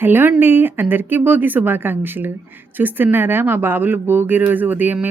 Hello అండి. అందరికీ భోగి శుభాకాంక్షలు. చూస్తున్నారా మా బాబులు భోగి రోజు ఉదయమే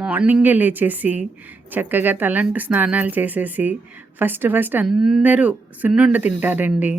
మార్నింగే లేచేసి, చక్కగా తలంటు స్నానాలు చేసేసి, ఫస్ట్ అందరూ సున్నుండ తింటారండి.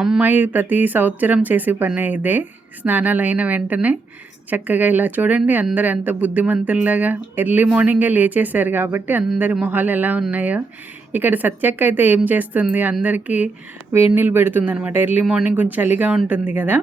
అమ్మాయి ప్రతి సంవత్సరం చేసే పనే ఇదే. స్నానాలైన వెంటనే చక్కగా ఇలా చూడండి అందరూ ఎంత బుద్ధిమంతుల్లాగా ఎర్లీ మార్నింగే లేచేశారు కాబట్టి అందరి మొహాలు ఎలా ఉన్నాయో. ఇక్కడ సత్యక్క అయితే ఏం చేస్తుంది, అందరికీ వేడి నీళ్ళు పెడుతుందనమాట. ఎర్లీ మార్నింగ్ కొంచెం చలిగా ఉంటుంది కదా,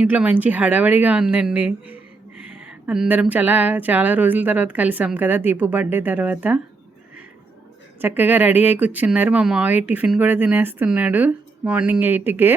ఇంట్లో మంచి హడావడిగా ఉందండి. అందరం చాలా చాలా రోజుల తర్వాత కలిసాం కదా దీపు బర్త్డే తర్వాత. చక్కగా రెడీ అయి కూర్చున్నారు. మా మావయ్య టిఫిన్ కూడా తినేస్తున్నాడు మార్నింగ్ 8కే.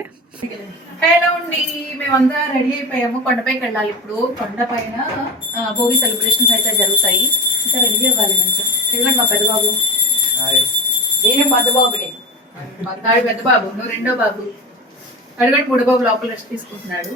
హలో అండి, మేమంతా రెడీ అయిపోయాము. కొండపైకి వెళ్ళాలి ఇప్పుడు. కొండపైన భోగి సెలబ్రేషన్స్ అయితే జరుగుతాయి. ఇంకా రెడీ అవ్వాలి మంచిగా. ఎందుకంటే మా పెద్దబాబు, నేను పెద్ద బాబుని, పెద్ద బాబు, నువ్వు రెండో బాబు, అడుగంటే మూడో బాబు లోపల రెస్ట్ తీసుకుంటున్నాడు.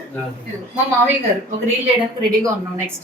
మా మావయ్య గారు ఒక రీల్ చేయడానికి రెడీగా ఉన్నాం. నెక్స్ట్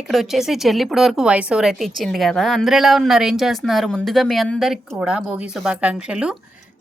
ఇక్కడ వచ్చేసి చెల్లి ఇప్పటి వరకు వాయిస్ ఓవర్ అయితే ఇచ్చింది కదా. అందరు ఎలా ఉన్నారు, ఏం చేస్తున్నారు? ముందుగా మీ అందరికి కూడా భోగి శుభాకాంక్షలు.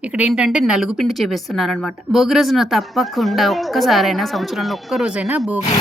ఇక్కడ ఏంటంటే నలుగు పిండి చేపిస్తున్నాను అనమాట. భోగి రోజున తప్పకుండా ఒక్కసారైనా సంవత్సరంలో ఒక్క రోజైనా భోగి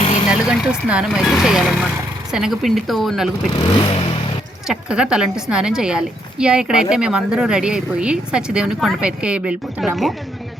ఇది నలుగంటూ స్నానం అయితే చేయాలన్నమాట. శనగపిండితో నలుగు పెట్టుకుని చక్కగా తలంటి స్నానం చేయాలి. ఇక్కడైతే మేము అందరూ రెడీ అయిపోయి సత్యదేవుని కొండపైకి వెళ్ళిపోతున్నాము.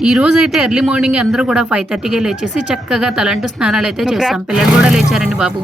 ఈ రోజు అయితే ఎర్లీ మార్నింగ్ అందరూ కూడా 5:30కే లేచేసి చక్కగా తలంటు స్నానాలు అయితే చేస్తాం. పిల్లలు కూడా లేచారండి బాబు.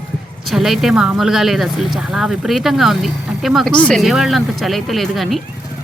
చలి అయితే మామూలుగా లేదు, అసలు చాలా విపరీతంగా ఉంది. అంటే మాకు విజయవాడలో అంత చలి అయితే లేదు, కానీ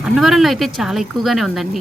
అన్నవరంలో అయితే చాలా ఎక్కువగానే ఉందండి.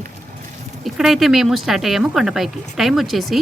ఇక్కడైతే మేము స్టార్ట్ అయ్యాము కొండపైకి. టైం వచ్చేసి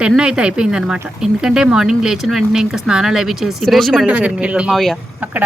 10 అయితే అయిపోయింది అనమాట. ఎందుకంటే మార్నింగ్ లేచిన వెంటనే ఇంకా స్నానాలు అవి చేసి భోగి మంట దగ్గరికి వెళ్ళి అక్కడ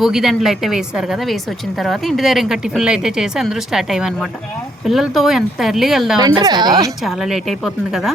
భోగి దండలు అయితే వేస్తారు కదా, వేసి వచ్చిన తర్వాత ఇంటి దగ్గర ఇంకా టిఫిన్లు అయితే చేసి అందరూ స్టార్ట్ అయ్యామన్నమాట. పిల్లలతో ఎంత ఎర్లీగా వెళ్దామన్నా సరే చాలా లేట్ అయిపోతుంది కదా,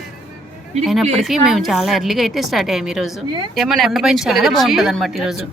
అయినప్పటికీ మేము చాలా ఎర్లీగా అయితే స్టార్ట్ అయ్యాము ఈరోజు. కొండపైన చాలా బాగుంటుంది అనమాట ఈరోజు.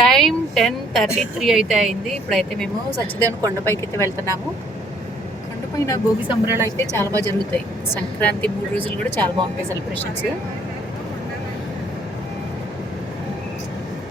టైం 10:33 అయితే అయింది. ఇప్పుడైతే మేము సత్యదేవుని కొండపైకి అయితే వెళ్తున్నాము. కొండపైన భోగి సంబరాలు అయితే చాలా బాగా జరుగుతాయి. సంక్రాంతి 3 రోజులు కూడా చాలా బాగుంటాయి సెలబ్రేషన్స్.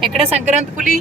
ఎక్కడ సంక్రాంతి పులి?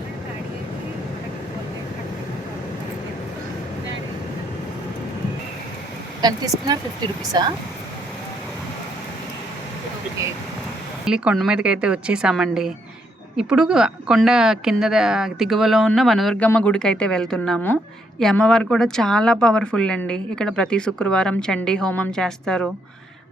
ఎంత తీసుకున్నా 50 రూపీసా? ఓకే, కొండ మీదకి అయితే వచ్చేసామండి. ఇప్పుడు కొండ కింద దిగువలో ఉన్న వనదుర్గమ్మ గుడికి అయితే వెళ్తున్నాము. ఈ అమ్మవారు కూడా చాలా పవర్ఫుల్ అండి. ఇక్కడ ప్రతి శుక్రవారం చండీ హోమం చేస్తారు,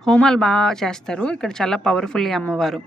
హోమాలు బాగా చేస్తారు. ఇక్కడ చాలా పవర్ఫుల్ ఈ అమ్మవారు.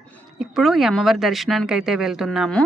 ఇప్పుడు ఈ అమ్మవారి దర్శనానికి అయితే వెళ్తున్నాము.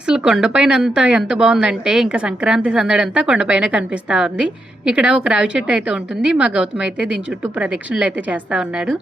అసలు కొండపైన అంతా ఎంత బాగుందంటే ఇంకా సంక్రాంతి సందడి అంతా కొండపైన కనిపిస్తూ ఉంది. ఇక్కడ ఒక రావి చెట్టు అయితే ఉంటుంది. మా గౌతమ్ అయితే దీని చుట్టూ ప్రదక్షిణలు అయితే చేస్తూ ఉన్నాడు.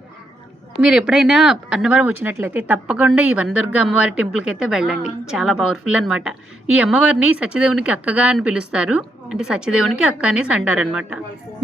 మీరు ఎప్పుడైనా అన్నవరం వచ్చినట్లయితే తప్పకుండా ఈ వనదుర్గ అమ్మవారి టెంపుల్కి అయితే వెళ్ళండి. చాలా పవర్ఫుల్ అనమాట. ఈ అమ్మవారిని సత్యదేవునికి అక్కగా అని పిలుస్తారు. అంటే సత్యదేవునికి అక్క అనేసి అంటారనమాట.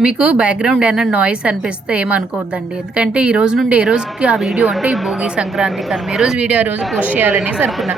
మీకు బ్యాక్గ్రౌండ్ ఏమైనా నాయిస్ అనిపిస్తే ఏమనుకోవద్దండి, ఎందుకంటే ఈ రోజు నుండి ఏ రోజుకి ఆ వీడియో అంటే ఈ భోగి సంక్రాంతి కనుమ ఏ రోజు వీడియో ఆ రోజు పోస్ట్ చేయాలనేసి అనుకున్నా.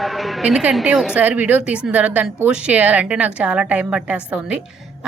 ఎందుకంటే ఒకసారి వీడియో తీసిన తర్వాత దాన్ని పోస్ట్ చేయాలంటే నాకు చాలా టైం పట్టేస్తుంది.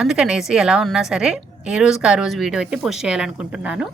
అందుకనేసి ఎలా ఉన్నా సరే ఏ రోజుకి ఆ రోజు వీడియో అయితే పోస్ట్ చేయాలనుకుంటున్నాను.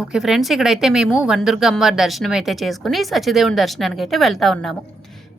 ఓకే ఫ్రెండ్స్, ఇక్కడైతే మేము వనదుర్గ అమ్మవారి దర్శనం అయితే చేసుకుని సత్యదేవుని దర్శనానికి అయితే వెళ్తూ ఉన్నాము.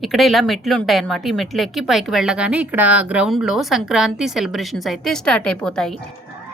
ఇక్కడ ఇలా మెట్లు ఉంటాయన్నమాట. ఈ మెట్లు ఎక్కి పైకి వెళ్ళగానే ఇక్కడ గ్రౌండ్లో సంక్రాంతి సెలబ్రేషన్స్ అయితే స్టార్ట్ అయిపోతాయి.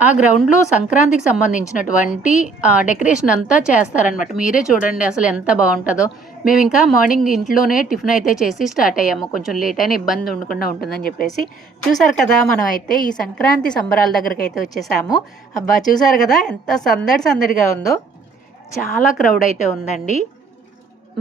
ఆ గ్రౌండ్లో సంక్రాంతికి సంబంధించినటువంటి డెకరేషన్ అంతా చేస్తారనమాట. మీరే చూడండి అసలు ఎంత బాగుంటుందో. మేము ఇంకా మార్నింగ్ ఇంట్లోనే టిఫిన్ అయితే చేసి స్టార్ట్ అయ్యాము. కొంచెం లేట్ అయినా ఇబ్బంది ఉండకుండా ఉంటుందని చెప్పేసి. చూసారు కదా, మనం అయితే ఈ సంక్రాంతి సంబరాల దగ్గరికి అయితే వచ్చేసాము. అబ్బా చూసారు కదా ఎంత సందడిగా ఉందో. చాలా క్రౌడ్ అయితే ఉందండి.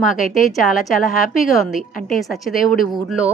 మాకైతే చాలా చాలా హ్యాపీగా ఉంది. అంటే సత్యదేవుడి ఊర్లో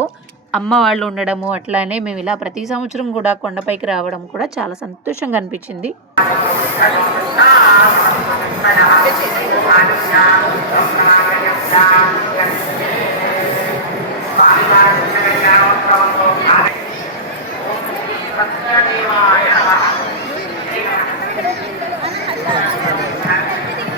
అమ్మ వాళ్ళు ఉండడము, అట్లానే మేము ఇలా ప్రతి సంవత్సరం కూడా కొండపైకి రావడం కూడా చాలా సంతోషంగా అనిపించింది.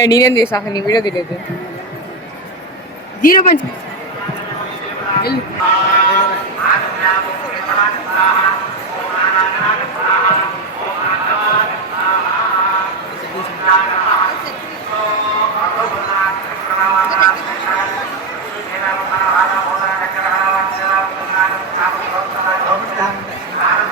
నేనేం చేసా అసలు నీ వీడియో తెలియదు 0 పంచ్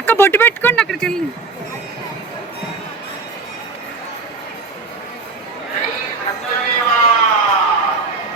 అక్క బొట్టు పెట్టుకోండి అక్కడికి వెళ్ళి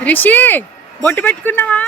రిషి బొట్టు పెట్టుకున్నావా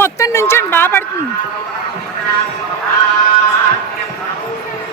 మొత్తం నుంచండి బాగా పడుతుంది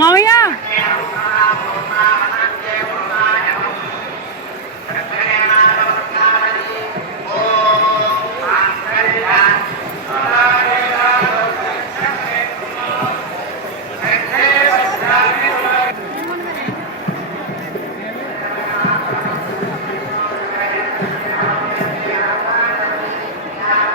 మావయ్య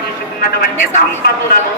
తీసుకున్నటువంటి సంపతులను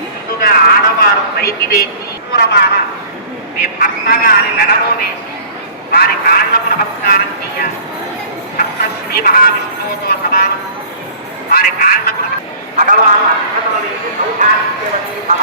ముందుగా ఆడవారు పైకి వేసి పూరమాన మీ భర్త గారి మెడలో వేసి వారి కాళ్ళకు నమస్కారం చేయాలి. సప్త శ్రీ మహావిష్ణువుతో సమానం వారి కాళ్ళకు మగవారు అక్షతలు వేసి సౌభాగ్యవతి భవ,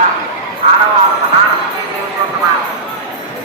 ఆడవారు మహాలక్ష్మీదేవితో సమానం.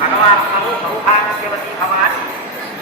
మగవారు సౌభాగ్యవతి భవ అని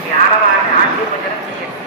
ఈ ఆడవారిని ఆశీర్వచనం చేయండి.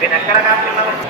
మీ దగ్గరగా పిల్లవచ్చు.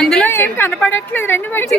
అందులో ఏం కనపడట్లేదు. రెండు వచ్చి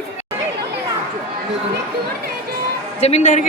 జమీందార్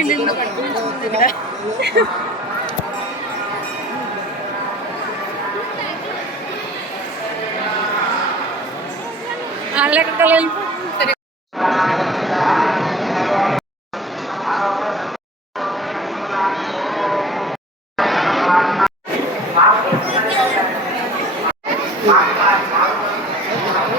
సరే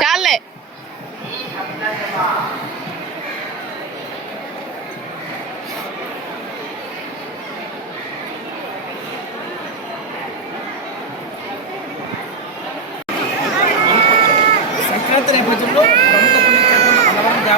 చాలే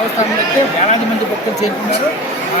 దేవస్థానంలో అయితే వేలాది మంది భక్తులు చేరుకున్నారు.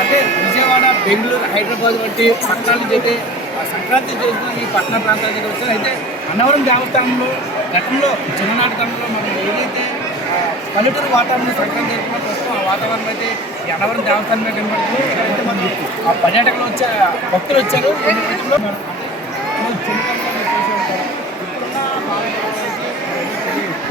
అంటే విజయవాడ, బెంగళూరు, హైదరాబాద్ వంటి పట్టణాల నుంచి అయితే సంక్రాంతి చేసిన ఈ పట్టణ ప్రాంతాల దగ్గర వచ్చారు. అయితే అన్నవరం దేవస్థానంలో గతంలో చిన్ననాటి తరంలో మనం ఏదైతే పల్లెటూరు వాతావరణం సంక్రాంతి జరుపుకున్న ప్రస్తుతం ఆ వాతావరణం అయితే ఈ అన్నవరం దేవస్థానంలో కనబడుతుంది. అయితే మనకి ఆ పర్యాటకులు భక్తులు వచ్చారు. ఈ నేపథ్యంలో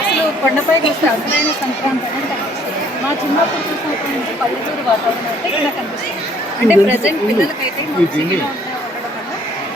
అసలు కొండపైకి వస్తే అసలైన సంక్రాంతి అనేది కనిపిస్తుంది. మా చిన్నప్పుడు చూసినప్పటి నుంచి పల్లెటూరు వాతావరణం అయితే ఇక్కడ కనిపిస్తుంది. అంటే ప్రజెంట్ పిల్లలకైతే మా సిటీలో ఉండడం వల్ల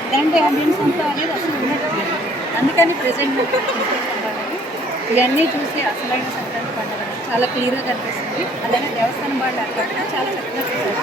ఇలాంటి ఆంబియన్స్ అంతా అనేది అసలు ఉన్నట్టు లేదు. అందుకని ప్రజెంట్ వాళ్ళని ఇవన్నీ చూసి అసలైన సంక్రాంతి పండుగ చాలా క్లియర్గా కనిపిస్తుంది. అలాగే దేవస్థానం వాళ్ళు అక్కడ చాలా చక్కగా చూసారు,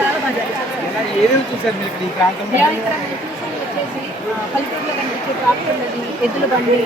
చాలా బాగా జరిగింది. ఏమేమి చూసారు మీరు ఈ ప్రాంతంలో? ఇక్కడ వచ్చేసి పల్లెటూరులో కనిపించే ట్రాక్టర్లని, ఎద్దుల బండి,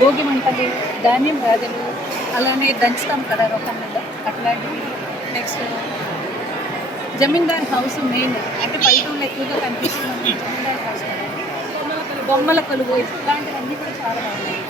భోగి మంటలు, ధాన్యం గాజలు, అలానే దంచుతాం కదా రొక్కన్నలో అట్లాంటివి. నెక్స్ట్ జమీందార్ హౌస్ మెయిన్ అంటే పల్లెటూరులో ఎక్కువగా కనిపిస్తుంది జమీందార్ హౌస్ కదండి. బొమ్మల కొలువు ఇలాంటివన్నీ కూడా చాలా బాగున్నాయి.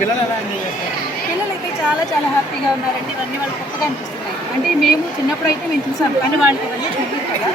పిల్లలు ఎలా ఎంజాయ్ చేస్తారు? పిల్లలైతే చాలా చాలా హ్యాపీగా ఉన్నారండి. ఇవన్నీ వాళ్ళు కొత్తగా అనిపిస్తున్నాయి. అంటే మేము చిన్నప్పుడు అయితే మేము చూసాం, కానీ వాళ్ళకి ఇవన్నీ తెలియదు కదా.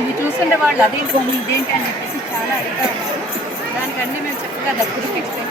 ఇవి చూస్తుంటే వాళ్ళు అదే భూమి ఇదేంటి అని చెప్పేసి చాలా అడిగా ఉన్నారు. దానికన్నీ మేము చక్కగా దగ్గరికి ఎక్స్ప్లెయిన్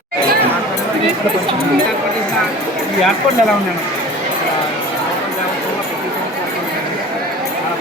ఈ ఏర్పాట్లు ఎలా ఉన్నాయి?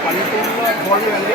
పల్లెటూరులో గోల్డ్ వెళ్ళి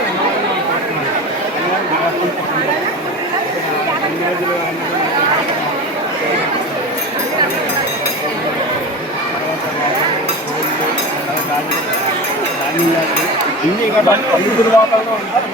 ఇన్ని కూడా పల్లెటూరు వాతావరణం ఉంటారు.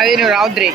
అది నువ్వు రావుద్రి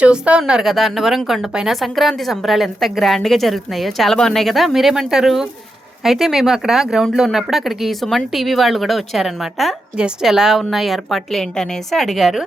చూస్తూ ఉన్నారు కదా అన్నవరం కొండపైన సంక్రాంతి సంబరాలు ఎంత గ్రాండ్గా జరుగుతున్నాయో, చాలా బాగున్నాయి కదా. మీరేమంటారు? అయితే మేము అక్కడ గ్రౌండ్లో ఉన్నప్పుడు అక్కడికి సుమన్ టీవీ వాళ్ళు కూడా వచ్చారనమాట. జస్ట్ ఎలా ఉన్నాయి ఏర్పాట్లు ఏంటనేసి అడిగారు.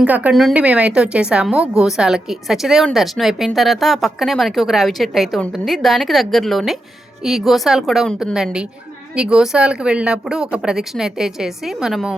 ఇంకా అక్కడ నుండి మేమైతే వచ్చేసాము గోశాలకి. సత్యదేవుని దర్శనం అయిపోయిన తర్వాత ఆ పక్కనే మనకి ఒక రావి చెట్టు అయితే ఉంటుంది. దానికి దగ్గరలోనే ఈ గోశాల కూడా ఉంటుందండి. ఈ గోశాలకు వెళ్ళినప్పుడు ఒక ప్రదక్షిణ అయితే చేసి మనము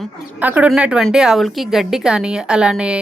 అక్కడ ఉన్నటువంటి ఆవులకి గడ్డి కానీ అలానే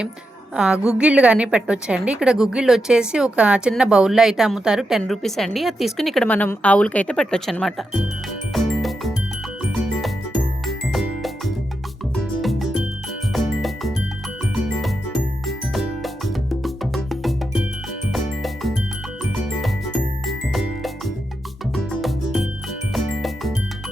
గుగ్గిళ్ళు కానీ పెట్టొచ్చండి. ఇక్కడ గుగ్గిళ్ళు వచ్చేసి ఒక చిన్న బౌల్లో అయితే అమ్ముతారు, 10 రూపీస్ అండి. అది తీసుకుని ఇక్కడ మనం ఆవులకి అయితే పెట్టొచ్చు అనమాట.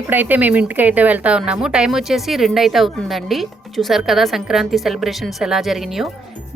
ఇప్పుడైతే మేము ఇంటికి అయితే వెళ్తా ఉన్నాము. టైం వచ్చేసి 2 అయితే అవుతుందండి. చూసారు కదా సంక్రాంతి సెలబ్రేషన్స్ ఎలా జరిగినాయో.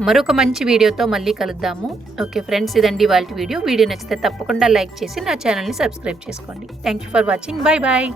మరొక మంచి వీడియోతో మళ్ళీ కలుద్దాము. ఓకే ఫ్రెండ్స్, ఇదండి వాళ్ళ వీడియో నచ్చితే తప్పకుండా లైక్ చేసి నా ఛానల్ని సబ్స్క్రైబ్ చేసుకోండి. Thank you for watching. Bye bye.